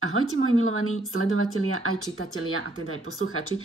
Ahojte moji milovaní sledovatelia, aj čitatelia a teda aj poslucháči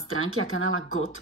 stránky a kanála GOT.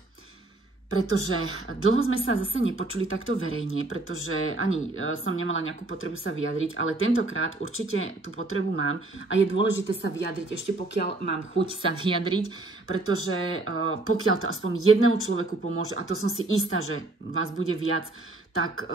Pretože dlho sme sa zase nepočuli takto verejne, pretože ani som nemala nejakú potrebu sa vyjadriť, ale tentokrát určite tú potrebu mám a je dôležité sa vyjadriť, ešte pokiaľ mám chuť sa vyjadriť, pretože pokiaľ to aspoň jednému človeku pomôže, a to som si istá, že vás bude viac, tak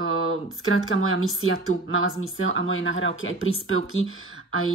skrátka moja misia tu mala zmysel a moje nahrávky, aj príspevky, aj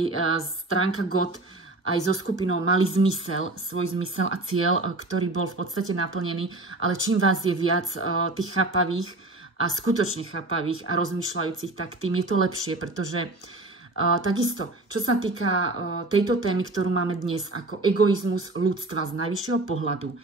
stránka GOT, aj so skupinou mali zmysel, svoj zmysel a cieľ, ktorý bol v podstate naplnený. Ale čím vás je viac tých chápavých a skutočne chápavých a rozmýšľajúcich, tak tým je to lepšie, pretože takisto, čo sa týka tejto témy, ktorú máme dnes ako egoizmus ľudstva z najvyššieho pohľadu,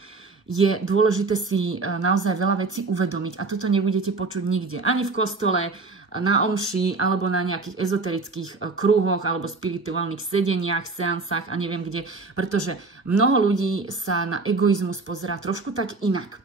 je dôležité si naozaj veľa vecí uvedomiť a toto nebudete počuť nikde, ani v kostole, na omši, alebo na nejakých ezoterických krúhoch, alebo spirituálnych sedeniach, seansách a neviem kde, pretože mnoho ľudí sa na egoizmus pozerá trošku tak inak.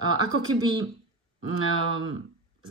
Ako keby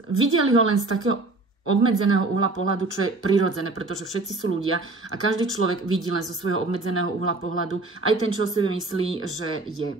videli ho len z takého obmedzeného uhla pohľadu, čo je prirodzené, pretože všetci sú ľudia a každý človek vidí len zo svojho obmedzeného uhla pohľadu. Aj ten, čo si myslí, že je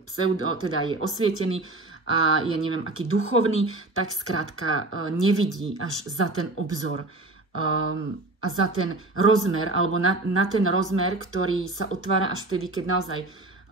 teda je osvietený a je neviem aký duchovný, tak skrátka nevidí až za ten obzor a za ten rozmer, alebo na ten rozmer, ktorý sa otvára až vtedy, keď naozaj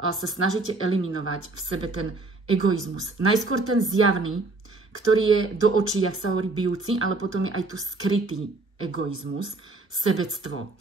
sa snažíte eliminovať v sebe ten egoizmus. Najskôr ten zjavný, ktorý je do očí, jak sa hovorí, bijúci, ale potom je aj tu skrytý egoizmus, sebectvo.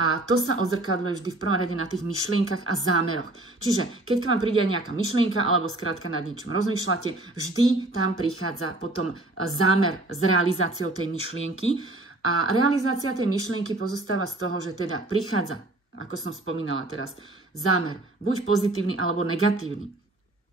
A to sa odzrkadľuje vždy v prvom rade na tých myšlienkach a zámeroch. Čiže keď k vám príde nejaká myšlienka alebo skrátka nad ničím rozmýšľate, vždy tam prichádza potom zámer s realizáciou tej myšlienky. A realizácia tej myšlienky pozostáva z toho, že teda prichádza, ako som spomínala teraz, zámer buď pozitívny alebo negatívny.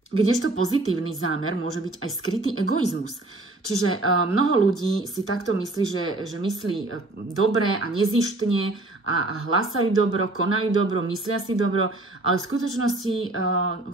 Kdežto pozitívny zámer môže byť aj skrytý egoizmus. Čiže mnoho ľudí si takto myslí, že myslí dobre a nezištne a hlásajú dobro, konajú dobro, myslia si dobro, ale v skutočnosti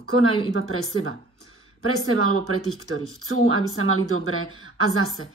konajú iba pre seba. Pre seba alebo pre tých, ktorí chcú, aby sa mali dobre. A zase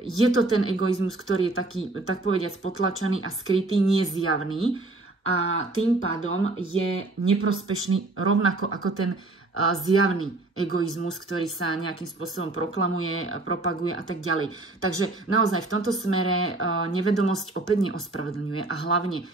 je to ten egoizmus, ktorý je taký, tak povediac, potlačený a skrytý, nezjavný a tým pádom je neprospešný rovnako ako ten zjavný egoizmus, ktorý sa nejakým spôsobom proklamuje, propaguje a tak ďalej. Takže naozaj v tomto smere nevedomosť opäť neospravedlňuje a hlavne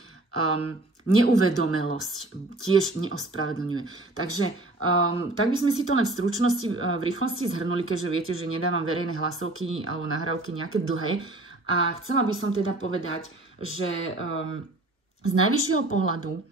neuvedomelosť tiež neospravedlňuje. Takže tak by sme si to len v stručnosti, v rýchlosti zhrnuli, keďže viete, že nedávam verejné hlasovky alebo nahrávky nejaké dlhé. A chcela by som teda povedať, že z najvyššieho pohľadu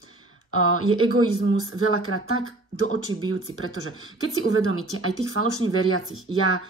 je egoizmus veľakrát tak do očí bijúci, pretože keď si uvedomíte aj tých falošných veriacich, ja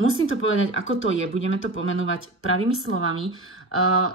musím to povedať, ako to je, budeme to pomenovať pravými slovami,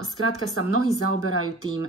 skrátka sa mnohí zaoberajú tým,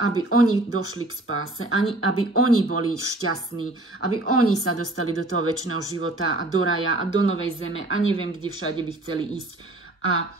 aby oni došli k spáse, aby oni boli šťastní, aby oni sa dostali do toho večného života a do raja a do novej zeme a neviem, kde všade by chceli ísť. A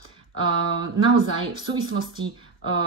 naozaj v súvislosti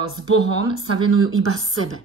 s Bohom sa venujú iba sebe.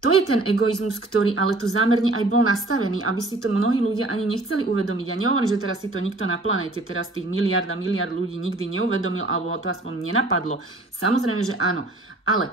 To je ten egoizmus, ktorý ale tu zámerne aj bol nastavený, aby si to mnohí ľudia ani nechceli uvedomiť. Ja nehovorím, že teraz si to nikto na planéte, teraz tých miliard a miliard ľudí nikdy neuvedomil, alebo to aspoň nenapadlo. Samozrejme, že áno. Ale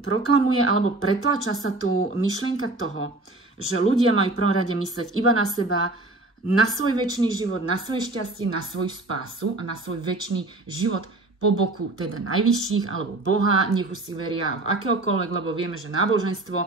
proklamuje alebo pretláča sa tu myšlienka toho, že ľudia majú v prvom rade mysleť iba na seba, na svoj večný život, na svoje šťastie, na svoju spásu a na svoj večný život po boku teda najvyšších alebo Boha, nech už si veria v akéhokoľvek, lebo vieme, že náboženstvo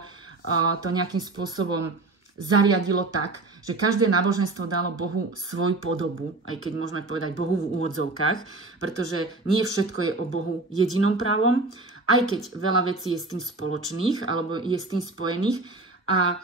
to nejakým spôsobom zariadilo tak, že každé náboženstvo dalo Bohu svoju podobu, aj keď môžeme povedať Bohu v úvodzovkách, pretože nie všetko je o Bohu jedinom právom, aj keď veľa vecí je s tým spoločných alebo je s tým spojených. A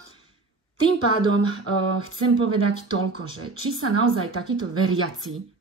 tým pádom chcem povedať toľko, že či sa naozaj takíto veriaci,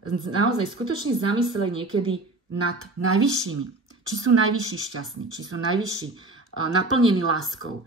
naozaj skutočne zamysleli niekedy nad najvyššími. Či sú najvyšší šťastní, či sú najvyšší naplnení láskou,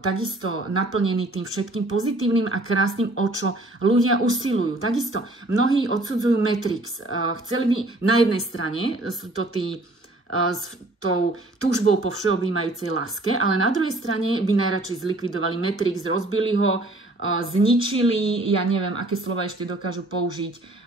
takisto naplnení tým všetkým pozitívnym a krásnym, o čo ľudia usilujú. Takisto mnohí odsudzujú Matrix. Chceli by na jednej strane, sú to tí s tou túžbou po všeobjímajúcej láske, ale na druhej strane by najradšej zlikvidovali Matrix, rozbili ho, zničili, ja neviem, aké slova ešte dokážu použiť,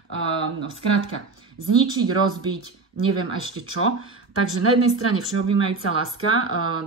no skrátka, zničiť, rozbiť, neviem ešte čo, Takže na jednej strane všeobjímajúca láska,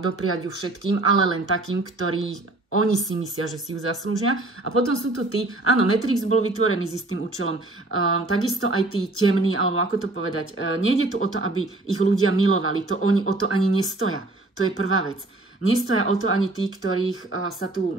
dopriať ju všetkým, ale len takým, ktorí oni si myslia, že si ju zaslúžia. A potom sú tu tí, áno, Matrix bol vytvorený s istým účelom. Takisto aj tí temní, alebo ako to povedať, nejde tu o to, aby ich ľudia milovali. Oni o to ani nestoja. To je prvá vec. Nestoja o to ani tí, ktorých sa tu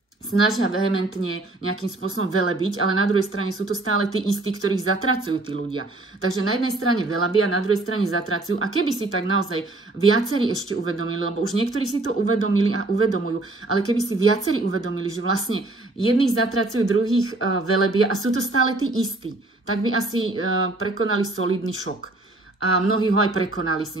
snažia vehementne nejakým spôsobom velebiť, ale na druhej strane sú to stále tí istí, ktorých zatracujú tí ľudia. Takže na jednej strane velebia, na druhej strane zatracujú. A keby si tak naozaj viacerí ešte uvedomili, lebo už niektorí si to uvedomili a uvedomujú, ale keby si viacerí uvedomili, že vlastne jedných zatracujú, druhých velebia a sú to stále tí istí, tak by asi prekonali solidný šok. A mnohí ho aj prekonali, si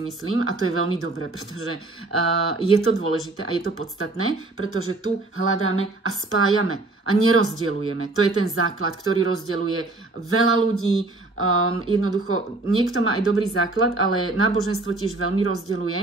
myslím, a to je veľmi dobré, pretože je to dôležité a je to podstatné, pretože tu hľadáme a spájame a nerozdeľujeme. To je ten základ, ktorý rozdeľuje veľa ľudí. Jednoducho, niekto má aj dobrý základ, ale náboženstvo tiež veľmi rozdeľuje.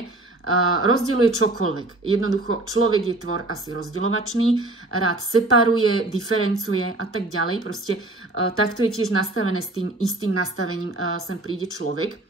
Rozdeľuje čokoľvek. Jednoducho, človek je tvor asi rozdeľovačný, rád separuje, diferencuje a tak ďalej. Proste takto je tiež nastavené s tým istým nastavením sem príde človek.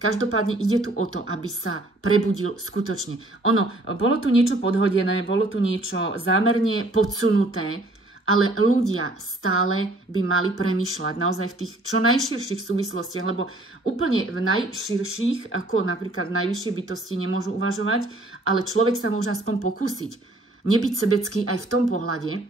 Každopádne ide tu o to, aby sa prebudil skutočne. Bolo tu niečo podhodené, bolo tu niečo zámerne podsunuté, ale ľudia stále by mali premýšľať naozaj v tých čo najširších súvislostiach, lebo úplne v najširších, ako napríklad najvyššie bytosti nemôžu uvažovať, ale človek sa môže aspoň pokúsiť nebyť sebecký aj v tom pohľade,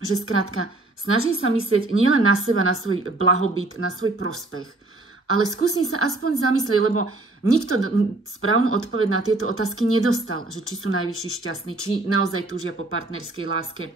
že skrátka snažím sa myslieť nielen na seba, na svoj blahobyt, na svoj prospech, ale skúsim sa aspoň zamyslieť, lebo nikto správnu odpoveď na tieto otázky nedostal, že či sú najvyšší šťastní, či naozaj túžia po partnerskej láske,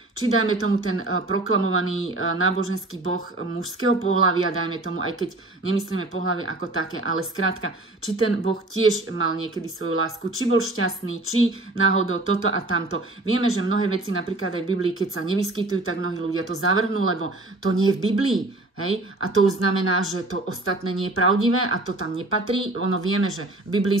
či dajme tomu ten proklamovaný náboženský boh mužského pohlavia, dajme tomu, aj keď nemyslíme pohlavie ako také, ale skrátka, či ten boh tiež mal niekedy svoju lásku, či bol šťastný, či náhodou toto a tamto. Vieme, že mnohé veci napríklad aj v Biblii, keď sa nevyskytujú, tak mnohí ľudia to zavrhnú, lebo to nie je v Biblii. Hej? A to už znamená, že to ostatné nie je pravdivé a to tam nepatrí. Vieme, že v Biblii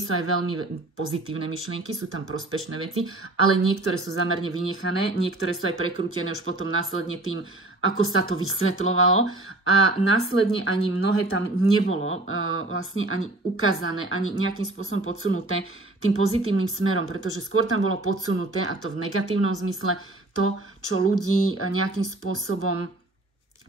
sú aj veľmi pozitívne myšlienky, sú tam prospešné veci, ale niektoré sú zamerne vynechané, niektoré sú aj prekrútené už potom následne tým, ako sa to vysvetľovalo a následne ani mnohé tam nebolo vlastne ani ukázané, ani nejakým spôsobom podsunuté tým pozitívnym smerom, pretože skôr tam bolo podsunuté, a to v negatívnom zmysle, to, čo ľudí nejakým spôsobom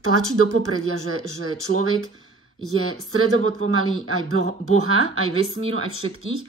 tlačí do popredia, že človek je stredobod pomaly aj Boha, aj vesmíru, aj všetkých,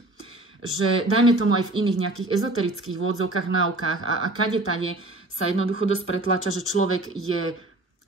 že dajme tomu aj v iných nejakých ezoterických vôdzovkách, náukách a kade-tade sa jednoducho dosť pretláča, že človek je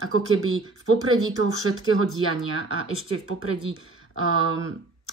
ako keby v popredí toho všetkého diania a ešte v popredí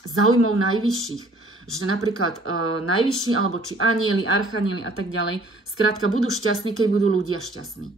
záujmov najvyšších. Že napríklad najvyšší, alebo či anieli, archanieli a tak ďalej, skrátka budú šťastní, keď budú ľudia šťastní.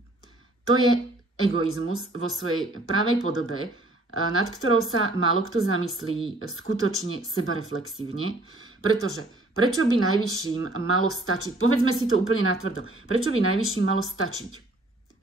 To je egoizmus vo svojej pravej podobe, nad ktorou sa málo kto zamyslí skutočne sebareflexívne, pretože prečo by najvyšším malo stačiť, povedzme si to úplne natvrdo, prečo by najvyšším malo stačiť,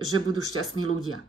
že budú šťastní ľudia?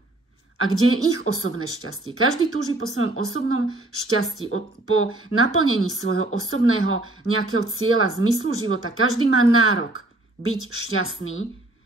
A kde je ich osobné šťastie? Každý túži po svojom osobnom šťastí, po naplnení svojho osobného nejakého cieľa, zmyslu života. Každý má nárok byť šťastný,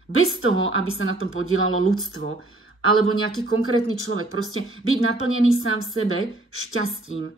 bez toho, aby sa na tom podielalo ľudstvo, alebo nejaký konkrétny človek. Proste byť naplnený sám v sebe šťastím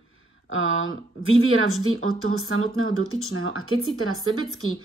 vyviera vždy od toho samotného dotyčného. A keď si teraz sebecky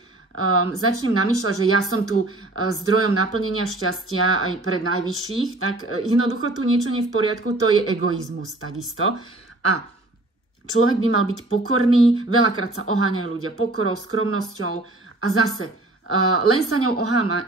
začnem namýšľať, že ja som tu zdrojom naplnenia šťastia aj pre najvyšších, tak jednoducho tu niečo nie je v poriadku, to je egoizmus takisto. A človek by mal byť pokorný, veľakrát sa oháňajú ľudia pokorou, skromnosťou a zase len sa ňou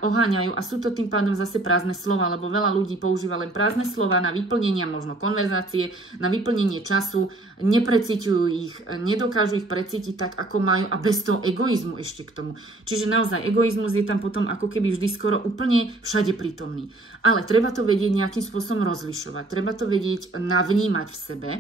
oháňajú a sú to tým pádom zase prázdne slova, lebo veľa ľudí používa len prázdne slova na vyplnenie možno konverzácie, na vyplnenie času, neprecíťujú ich, nedokážu ich precítiť tak, ako majú a bez toho egoizmu ešte k tomu. Čiže naozaj egoizmus je tam potom ako keby vždy skoro úplne všade prítomný. Ale treba to vedieť nejakým spôsobom rozlišovať, treba to vedieť navnímať v sebe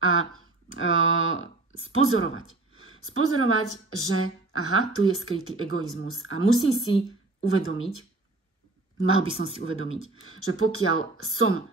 a spozorovať. Spozorovať, že aha, tu je skrytý egoizmus a musím si uvedomiť, mal by som si uvedomiť, že pokiaľ som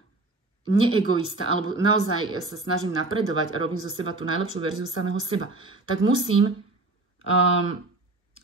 neegoista alebo naozaj sa snažím napredovať a robím zo seba tú najlepšiu verziu samého seba, tak musím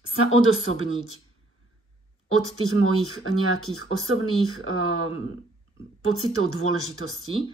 sa odosobniť od tých mojich nejakých osobných pocitov dôležitosti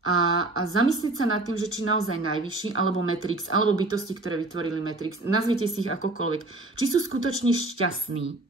A zamyslieť sa nad tým, že či naozaj najvyšší, alebo Matrix, alebo bytosti, ktoré vytvorili Matrix, nazvite si ich akokoľvek, či sú skutočne šťastní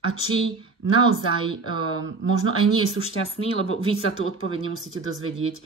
a či naozaj možno aj nie sú šťastní, lebo vy sa tú odpoveď nemusíte dozvedieť.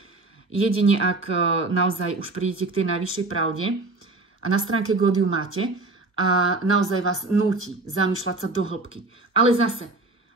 Jedine ak naozaj už prídete k tej najvyššej pravde a na stránke God ju máte a naozaj vás núti zamýšľať sa do hĺbky. Ale zase,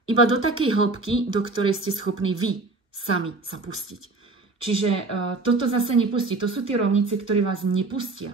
iba do takej hĺbky, do ktorej ste schopní vy sami sa pustiť. Čiže toto zase nepustí. To sú tie rovnice, ktoré vás nepustia.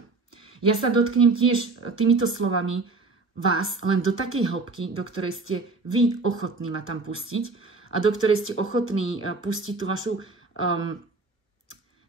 Ja sa dotknem tiež týmito slovami vás len do takej hĺbky, do ktorej ste vy ochotní ma tam pustiť a do ktorej ste ochotní pustiť tú vašu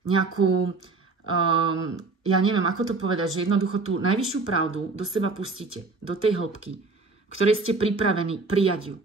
nejakú, ja neviem, ako to povedať, že jednoducho tú najvyššiu pravdu do seba pustíte, do tej hĺbky, ktorej ste pripravení prijať ju.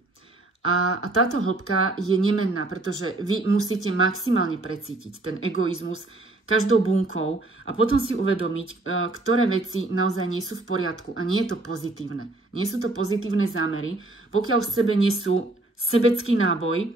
A táto hĺbka je nemenná, pretože vy musíte maximálne precítiť ten egoizmus každou bunkou a potom si uvedomiť, ktoré veci naozaj nie sú v poriadku a nie je to pozitívne. Nie sú to pozitívne zámery, pokiaľ v sebe nie sú sebecký náboj,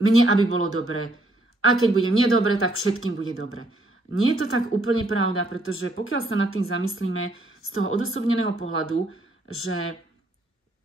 mne aby bolo dobre a keď bude mne dobre, tak všetkým bude dobre. Nie je to tak úplne pravda, pretože pokiaľ sa nad tým zamyslíme z toho odosobneného pohľadu, že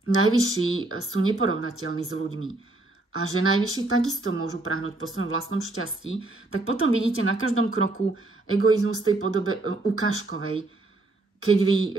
najvyšší sú neporovnateľní s ľuďmi a že najvyšší takisto môžu prahnúť po svojom vlastnom šťastí, tak potom vidíte na každom kroku egoizmus v tej podobe ukážkovej,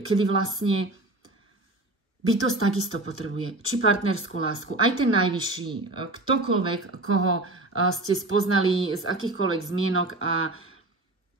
kedy vlastne bytosť takisto potrebuje či partnerskú lásku, aj ten najvyšší, ktokoľvek, koho ste spoznali z akýchkoľvek zmienok a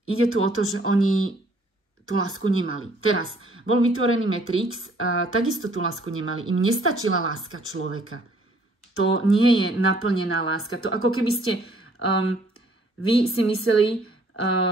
ide tu o to, že oni tú lásku nemali. Teraz bol vytvorený Matrix a takisto tú lásku nemali. Im nestačila láska človeka. To nie je naplnená láska. To ako keby ste vy si mysleli,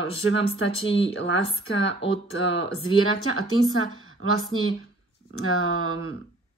že vám stačí láska od zvieraťa a tým sa vlastne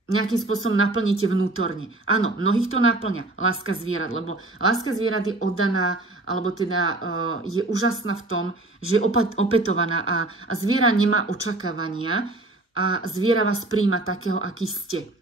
nejakým spôsobom naplníte vnútorne. Áno, mnohých to naplňa láska zvierat, lebo láska zvierat je oddaná, alebo teda je úžasná v tom, že je opätovaná a zviera nemá očakávania a zviera vás príjma takého, aký ste.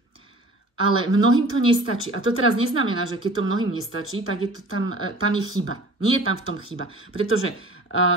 Ale mnohým to nestačí. A to teraz neznamená, že keď to mnohým nestačí, tak je to tam je chyba. Nie je tam v tom chyba. Pretože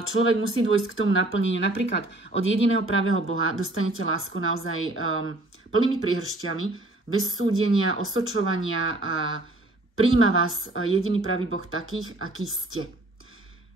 človek musí dôjsť k tomu naplneniu. Napríklad od jediného pravého Boha dostanete lásku naozaj plnými príhršťami, bez súdenia, osočovania a príjma vás jediný pravý Boh takých, akí ste.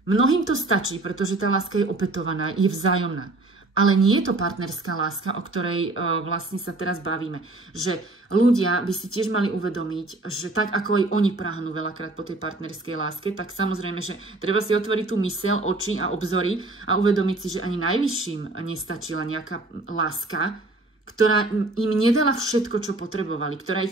Mnohým to stačí, pretože tá láska je opätovaná, je vzájomná. Ale nie je to partnerská láska, o ktorej vlastne sa teraz bavíme. Že ľudia by si tiež mali uvedomiť, že tak ako aj oni prahnú veľakrát po tej partnerskej láske, tak samozrejme, že treba si otvoriť tú myseľ, oči a obzory a uvedomiť si, že ani najvyšším nestačila nejaká láska, ktorá im nedala všetko, čo potrebovali, ktorá ich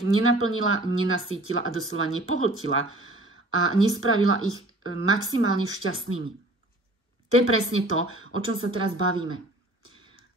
nenaplnila, nenasítila a doslova nepohltila a nespravila ich maximálne šťastnými. To je presne to, o čom sa teraz bavíme.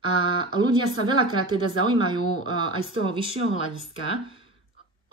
A ľudia sa veľakrát teda zaujímajú aj z toho vyššieho hľadiska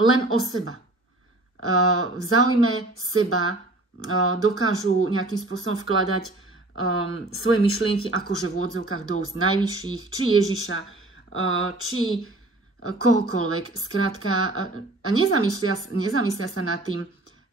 len o seba. V záujme seba dokážu nejakým spôsobom vkladať svoje myšlienky akože v odzvukách do úst najvyšších, či Ježiša, či kohokoľvek. Skrátka, a nezamyslia sa nad tým,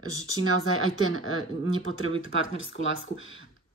či naozaj aj ten nepotrebuje tú partnerskú lásku.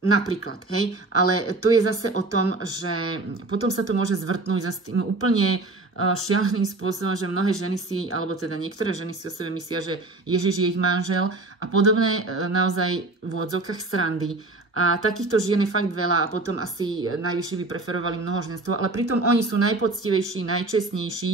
Napríklad, hej, ale to je zase o tom, že potom sa to môže zvrtnúť zase tým úplne šialeným spôsobom, že mnohé ženy si, alebo teda niektoré ženy si o sebe myslia, že Ježiš je ich manžel a podobné naozaj v odzvukách srandy. A takýchto žien je fakt veľa a potom asi najvyšší by preferovali mnohoženstvo, ale pritom oni sú najpoctivejší, najčestnejší,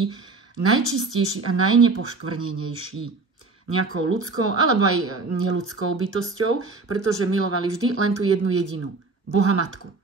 najčistejší a najnepoškvrnenejší nejakou ľudskou alebo aj neľudskou bytosťou, pretože milovali vždy len tú jednu jedinú, Boha Matku.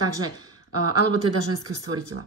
Takže, alebo teda ženského stvoriteľa.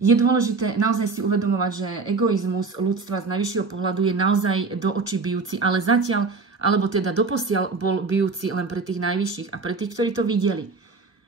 Je dôležité naozaj si uvedomovať, že egoizmus ľudstva z najvyššieho pohľadu je naozaj do očí bijúci, ale zatiaľ, alebo teda doposiaľ bol bijúci len pre tých najvyšších a pre tých, ktorí to videli.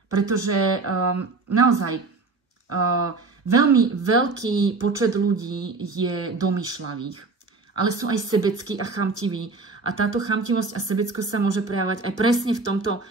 Pretože naozaj veľmi veľký počet ľudí je domýšľavých, ale sú aj sebeckí a chamtiví. A táto chamtivosť a sebeckosť sa môže prejavovať aj presne v tomto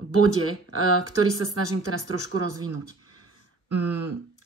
bode, ktorý sa snažím teraz trošku rozvinúť.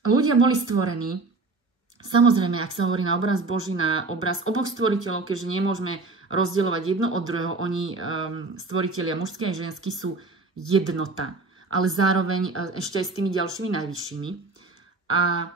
Ľudia boli stvorení, samozrejme, ak sa hovorí na obraz Boží, na obraz oboch stvoriteľov, keďže nemôžeme rozdielovať jedno od druhého. Oni, stvoritelia mužský a ženský, sú jednota, ale zároveň ešte aj s tými ďalšími najvyššími. A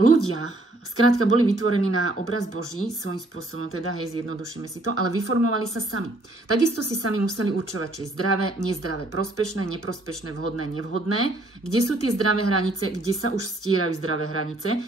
ľudia, skrátka, boli vytvorení na obraz Boží, svojím spôsobom, teda, hej, zjednodušíme si to, ale vyformovali sa sami. Takisto si sami museli určovať, či je zdravé, nezdravé, prospešné, neprospešné, vhodné, nevhodné, kde sú tie zdravé hranice, kde sa už stierajú zdravé hranice.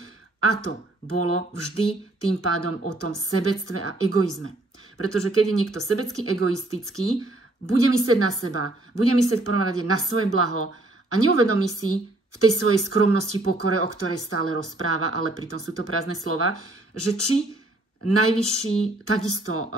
A to bolo vždy tým pádom o tom sebectve a egoizme. Pretože keď je niekto sebecky egoistický, bude myslieť na seba, bude myslieť v prvom rade na svoje blaho a neuvedomí si v tej svojej skromnosti, pokore, o ktorej stále rozpráva, ale pritom sú to prázdne slova, že či najvyšší takisto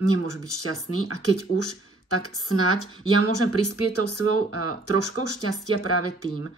nemôže byť šťastný a keď už, tak snáď ja môžem prispieť tou svojou troškou šťastia práve tým,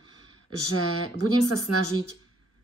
že budem sa snažiť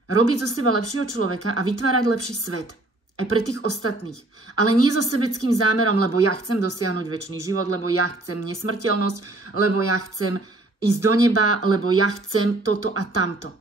robiť zo seba lepšieho človeka a vytvárať lepší svet. Aj pre tých ostatných. Ale nie so sebeckým zámerom, lebo ja chcem dosiahnuť večný život, lebo ja chcem nesmrteľnosť, lebo ja chcem ísť do neba, lebo ja chcem toto a tamto.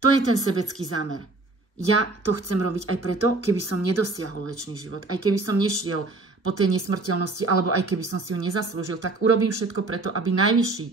To je ten sebecký zámer. Ja to chcem robiť aj preto, keby som nedosiahol večný život, aj keby som nešiel po tej nesmrteľnosti, alebo aj keby som si ju nezaslúžil, tak urobím všetko preto, aby najvyšší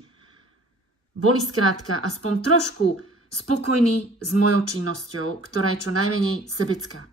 boli skrátka aspoň trošku spokojní s mojou činnosťou, ktorá je čo najmenej sebecká.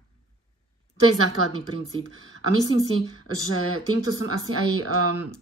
To je základný princíp. A myslím si, že týmto som asi aj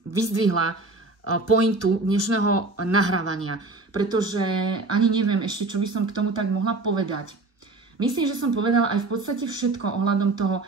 vyzdvihla pointu dnešného nahrávania, pretože ani neviem ešte, čo by som k tomu tak mohla povedať. Myslím, že som povedala aj v podstate všetko ohľadom toho.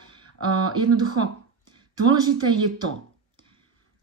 Jednoducho, dôležité je to,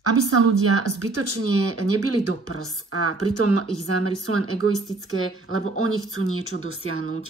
aby sa ľudia zbytočne nebili do prs a pritom ich zámery sú len egoistické, lebo oni chcú niečo dosiahnuť.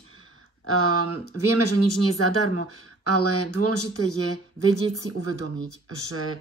Vieme, že nič nie je zadarmo, ale dôležité je vedieť si uvedomiť, že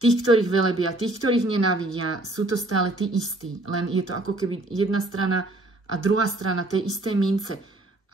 tých, ktorých velebia, tých, ktorých nenávidia, sú to stále tí istí. Len je to ako keby jedna strana a druhá strana tej istej mince.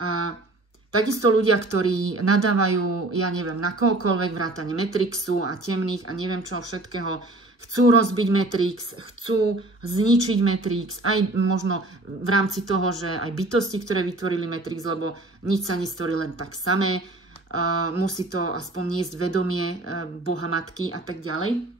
A takisto ľudia, ktorí nadávajú, ja neviem, na kohokoľvek, vrátane Matrixu a temných a neviem čo všetkého, chcú rozbiť Matrix, chcú zničiť Matrix, aj možno v rámci toho, že aj bytosti, ktoré vytvorili Matrix, lebo nič sa nestvorí len tak samé, musí to aspoň niesť vedomie Boha Matky a tak ďalej.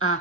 A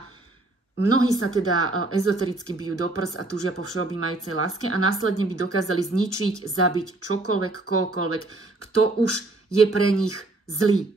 mnohí sa teda ezotericky bijú do prs a túžia po všeobjímajúcej láske a následne by dokázali zničiť, zabiť čokoľvek, kohokoľvek, kto už je pre nich zlý.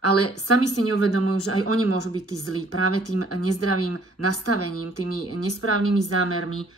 Ale sami si neuvedomujú, že aj oni môžu byť tí zlí práve tým nezdravým nastavením, tými nesprávnymi zámermi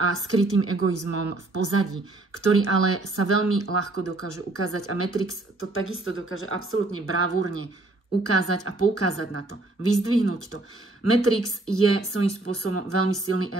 a skrytým egoizmom v pozadí, ktorý ale sa veľmi ľahko dokáže ukázať a Matrix to takisto dokáže absolútne bravúrne ukázať a poukázať na to, vyzdvihnúť to. Matrix je svojím spôsobom veľmi silný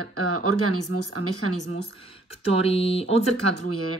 organizmus a mechanizmus, ktorý odzrkadľuje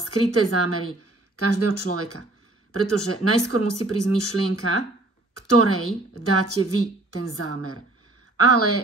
skryté zámery každého človeka. Pretože najskôr musí prísť myšlienka, ktorej dáte vy ten zámer. Ale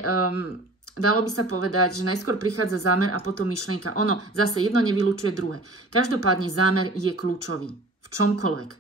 dalo by sa povedať, že najskôr prichádza zámer a potom myšlienka. Ono zase jedno nevylučuje druhé. Každopádne zámer je kľúčový. V čomkoľvek.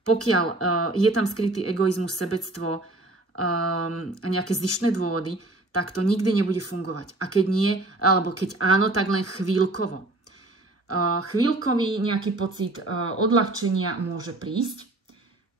Pokiaľ je tam skrytý egoizmus, sebectvo a nejaké zištné dôvody, tak to nikdy nebude fungovať. A keď nie, alebo keď áno, tak len chvíľkovo. Chvíľkový nejaký pocit odľahčenia môže prísť.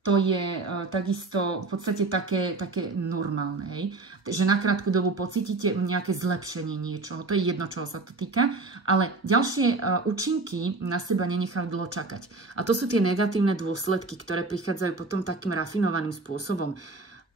To je takisto v podstate také normálne. Hej? Že na krátku dobu pocítite nejaké zlepšenie niečoho. To je jedno, čoho sa to týka. Ale ďalšie účinky na seba nenechajú dlho čakať. A to sú tie negatívne dôsledky, ktoré prichádzajú potom takým rafinovaným spôsobom.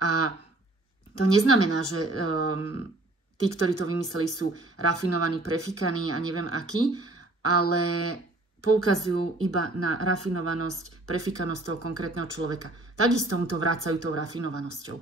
A to neznamená, že tí, ktorí to vymysleli, sú rafinovaní, prefikaní a neviem akí, ale poukazujú iba na rafinovanosť, prefikanosť toho konkrétneho človeka. Takisto mu to vracajú tou rafinovanosťou.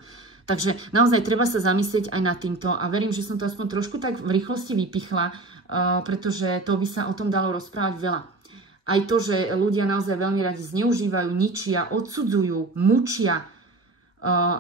Takže naozaj treba sa zamyslieť aj nad týmto a verím, že som to aspoň trošku tak v rýchlosti vypichla, pretože to by sa o tom dalo rozprávať veľa. Aj to, že ľudia naozaj veľmi radi zneužívajú, ničia, odsudzujú, mučia,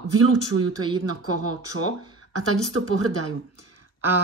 vylúčujú, to je jedno koho, čo, a takisto pohrdajú. A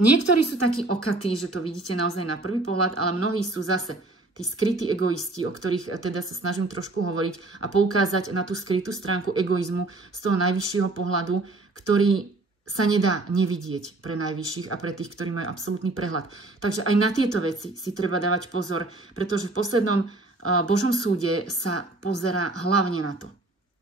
niektorí sú takí okatí, že to vidíte naozaj na prvý pohľad, ale mnohí sú zase tí skrytí egoisti, o ktorých teda sa snažím trošku hovoriť a poukázať na tú skrytú stránku egoizmu z toho najvyššieho pohľadu, ktorý sa nedá nevidieť pre najvyšších a pre tých, ktorí majú absolútny prehľad. Takže aj na tieto veci si treba dávať pozor, pretože v poslednom Božom súde sa pozerá hlavne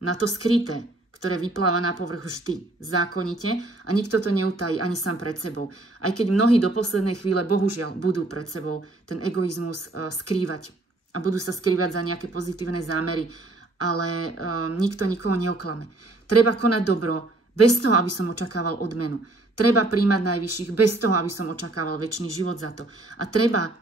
na to skryté, ktoré vypláva na povrch vždy zákonite a nikto to neutají ani sám pred sebou. Aj keď mnohí do poslednej chvíle, bohužiaľ, budú pred sebou ten egoizmus skrývať a budú sa skrývať za nejaké pozitívne zámery, ale nikto nikoho neoklame. Treba konať dobro bez toho, aby som očakával odmenu. Treba príjmať najvyšších bez toho, aby som očakával večný život za to. A treba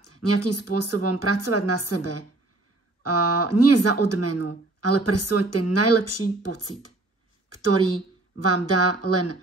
nejakým spôsobom pracovať na sebe, nie za odmenu, ale pre svoj ten najlepší pocit, ktorý vám dá len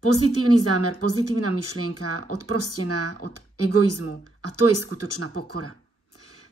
pozitívny zámer, pozitívna myšlienka, odprostená od egoizmu. A to je skutočná pokora.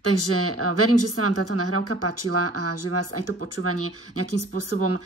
Takže verím, že sa vám táto nahrávka páčila a že vás aj to počúvanie nejakým spôsobom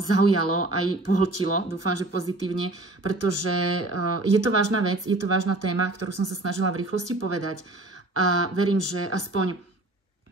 zaujalo, aj pohltilo. Dúfam, že pozitívne, pretože je to vážna vec, je to vážna téma, ktorú som sa snažila v rýchlosti povedať. A verím, že aspoň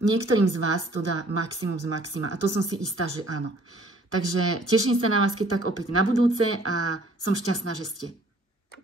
niektorým z vás to dá maximum z maxima. A to som si istá, že áno. Takže teším sa na vás, keď tak opäť na budúce a som šťastná, že ste.